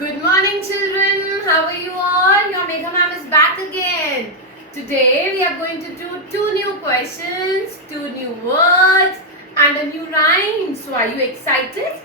Good morning, children. How are you all? Your Megha ma'am is back again. Today we are going to do two new questions, two new words, and a new rhyme. So, are you excited?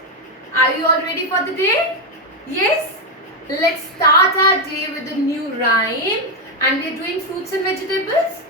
Are you all ready for the day? Yes? Let's start our day with a new rhyme, and we are doing fruits and vegetables.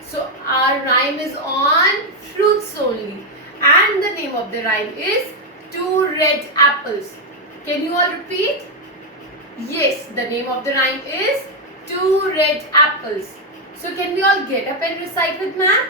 So, our rhyme is on fruits only, and the name of the rhyme is two red apples. Can you all repeat? Yes, the name of the rhyme is two red apples. So can we all get up and recite with ma'am?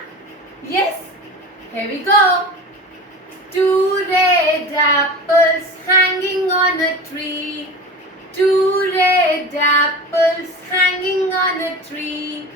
Yes? Here we go. Two red apples hanging on a tree. Two red apples hanging on a tree.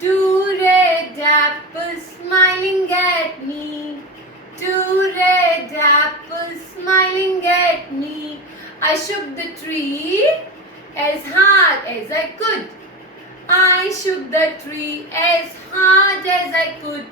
Two red apples smiling at me. Two red apples smiling at me. I shook the tree as hard as I could. I shook the tree as hard as I could.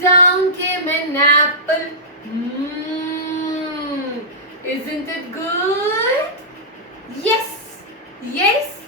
Down came an apple. Isn't it good? Yes, yes,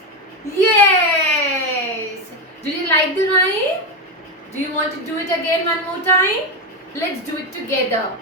yes. Did you like the rhyme? Do you want to do it again one more time? Let's do it together.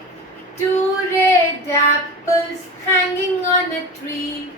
Two red apples hanging on a tree.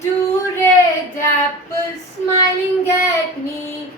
Two red apples smiling at me.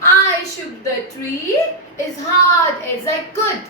I shook the tree as hard as I could.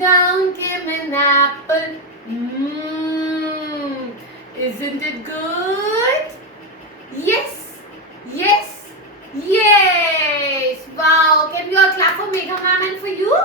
Down came an apple. Isn't it good? Yes, yes, yes. Wow, can we all clap for Megha ma'am and for you?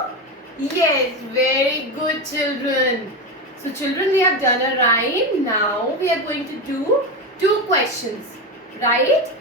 Yes, very good, children. So children, we have done a rhyme. Now we are going to do two questions, right?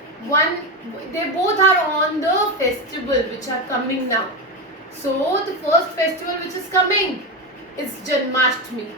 They both are on the festival which are coming now. So the first festival which is coming is Janmashtami.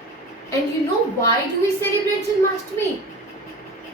And you know why do we celebrate Janmashtami?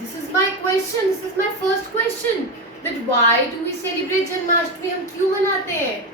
This is my question. This is my first question. That why do we celebrate Janmashtami? हम क्यों मनाते हैं?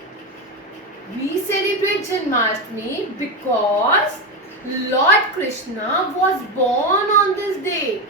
We celebrate Janmashtami because Lord Krishna was born on this day.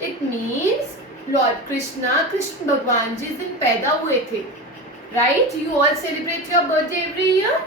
It means Lord Krishna, Krishna Bhagwan ji दिन पैदा हुए थे. Right? You all celebrate your birthday every year?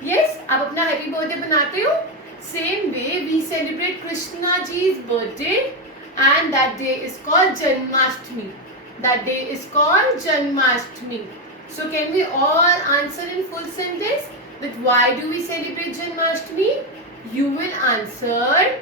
Yes? आप अपना happy birthday बनाते हो? Same way we celebrate Krishna ji's birthday and that day is called Janmashtami. That day is called Janmashtami. So can we all answer in full sentence that why do we celebrate Janmashtami? You will answer,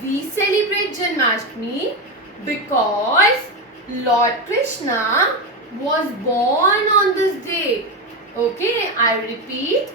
we celebrate Janmashtami because Lord Krishna was born on this day. Okay, I repeat,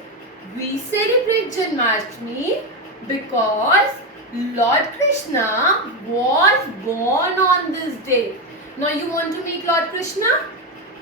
we celebrate Janmashtami because Lord Krishna was born on this day. Now you want to meet Lord Krishna?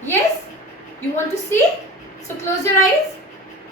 Yes? You want to see? So close your eyes.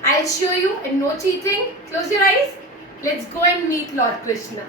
I'll show you and no cheating. Close your eyes. Let's go and meet Lord Krishna.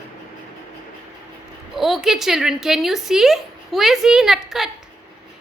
Okay children, can you see? Who is he, Natkat?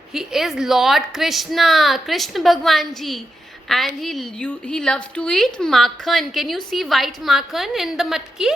He is Lord Krishna, Krishna Bhagwan ji. And he loves to eat makhan. Can you see white makhan in the matki?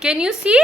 Can you see?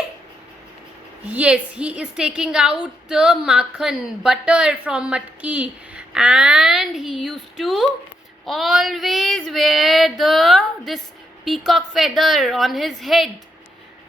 Yes, he is taking out the makhan, butter from matki. And he used to always wear this peacock feather on his head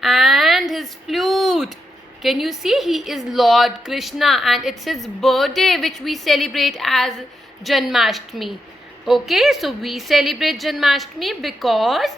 and his flute. Can you see? He is Lord Krishna and it's his birthday which we celebrate as Janmashtami. Okay, so we celebrate Janmashtami because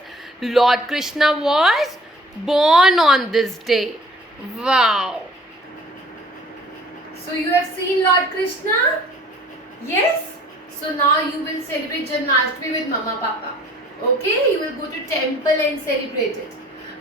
Lord Krishna was born on this day. Wow. So you have seen Lord Krishna? Yes? So now you will celebrate Janmashtami with Mama Papa. Okay? You will go to temple and celebrate it.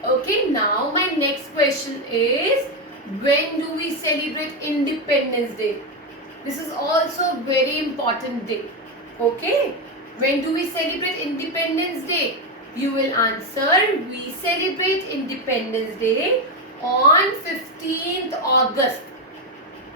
Okay? Now my next question is, when do we celebrate Independence Day? This is also a very important day. Okay? When do we celebrate Independence Day? You will answer, we celebrate Independence Day on 15th August.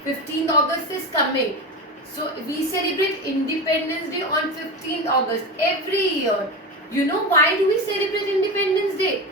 15th August is coming. So we celebrate Independence Day on 15th August every year. You know why do we celebrate Independence Day?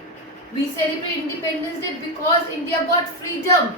We celebrate Independence Day because India got freedom.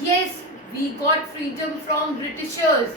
Yes, We got freedom from Britishers.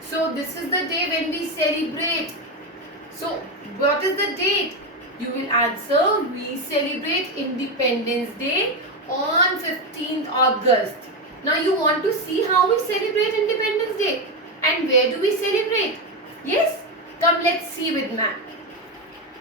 So this is the day when we celebrate. So what is the date? You will answer, we celebrate Independence Day on 15th August. Now you want to see how we celebrate Independence Day and where do we celebrate? Yes? Come, let's see with ma'am.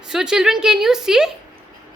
So children, can you see?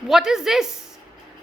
What is this?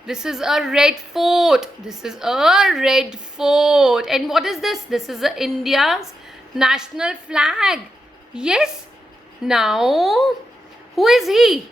This is a red fort. This is a red fort. And what is this? This is India's national flag. Yes? Now, who is he?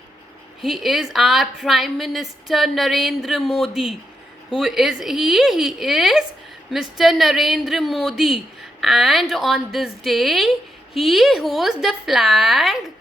He is our Prime Minister Narendra Modi. Who is he? He is Mr. Narendra Modi. And on this day, he holds the flag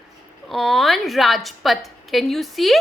on Rajpath. Can you see?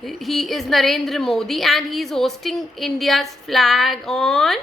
He is Narendra Modi and he is hosting India's flag on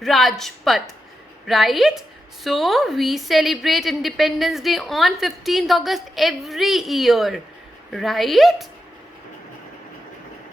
Rajpath. Right? So, we celebrate Independence Day on 15th August every year. Right?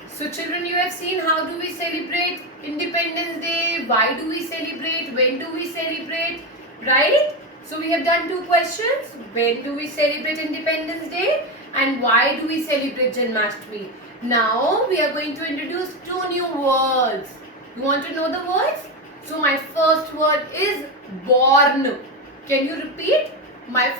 So, children, you have seen how do we celebrate Independence Day, why do we celebrate, when do we celebrate, right? So, we have done 2 questions. When do we celebrate Independence Day and why do we celebrate Janmashtami? Now, we are going to introduce 2 new words. You want to know the words? So, my first word is born. Can you repeat? My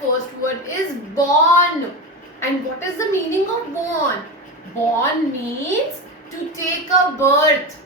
first word is born. And what is the meaning of born? Born means to take a birth.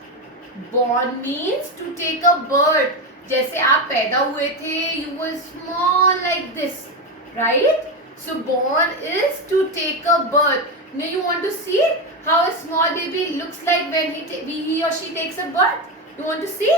Born means to take a birth. जैसे आप पैदा हुए थे, you were small like this, right? So born is to take a birth. Now you want to see how a small baby looks like when he or she takes a birth? You want to see?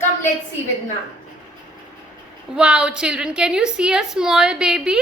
Come, let's see with ma'am. Wow, children, can you see a small baby?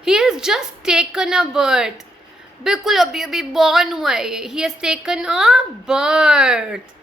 He has just taken a birth. बिल्कुल अभी अभी born हुआ है. He has taken a birth.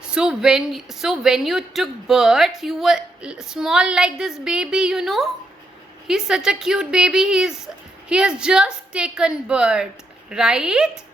So when you took birth, you were small like this baby, you know. He's such a cute baby. He has just taken birth, right?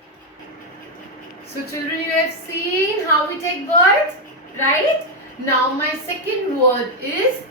So children, you have seen how we take birth, right? Now my second word is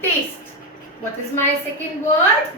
taste. What is my second word?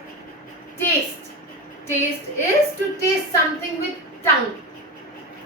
Taste. Taste is to taste something with tongue.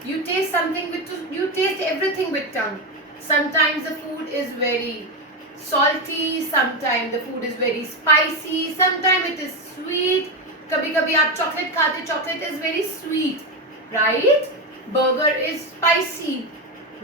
You taste everything with tongue. Sometimes the food is very salty, sometimes the food is very spicy, sometimes it is sweet. कभी-कभी आप chocolate खाते, chocolate is very sweet, right? Burger is spicy,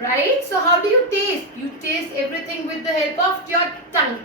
right? So how do you taste? You taste everything with the help of your tongue.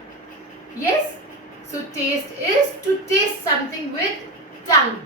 Yes? So taste is to taste something with tongue.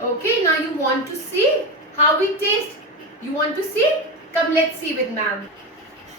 Okay, now you want to see how we taste? You want to see? Come, let's see with ma'am.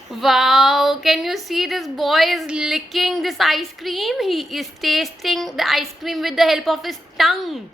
Wow, can you see this boy is licking this ice cream? He is tasting the ice cream with the help of his tongue.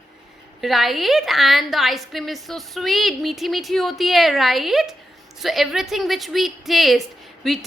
Right? And the ice cream is so sweet. Meethi meethi hoti hai, right? So everything which we taste with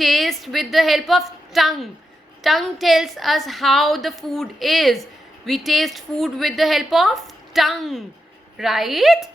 the help of tongue. Tongue tells us how the food is. We taste food with the help of tongue. Right?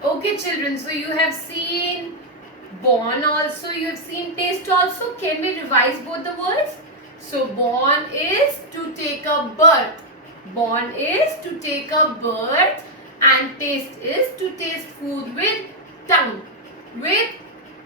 Okay, children, so you have seen born also, you have seen taste also. Can we revise both the words? So born is to take a birth. Born is to take a birth and taste is to taste food with tongue. With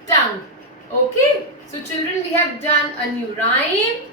tongue. Okay, so children, we have done a new rhyme,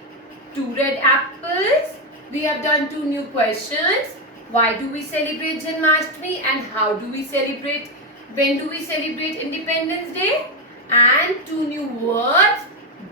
2 red apples. We have done 2 new questions. Why do we celebrate Janmashtami and how do we celebrate, when do we celebrate Independence Day? And 2 new words,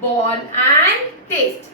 born and taste.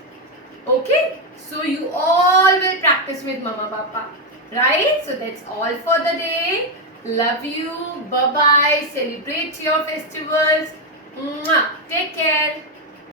Okay, so you all will practice with Mama Papa, right? So that's all for the day. Love you. Bye-bye. Celebrate your festivals. Mwah. Take care.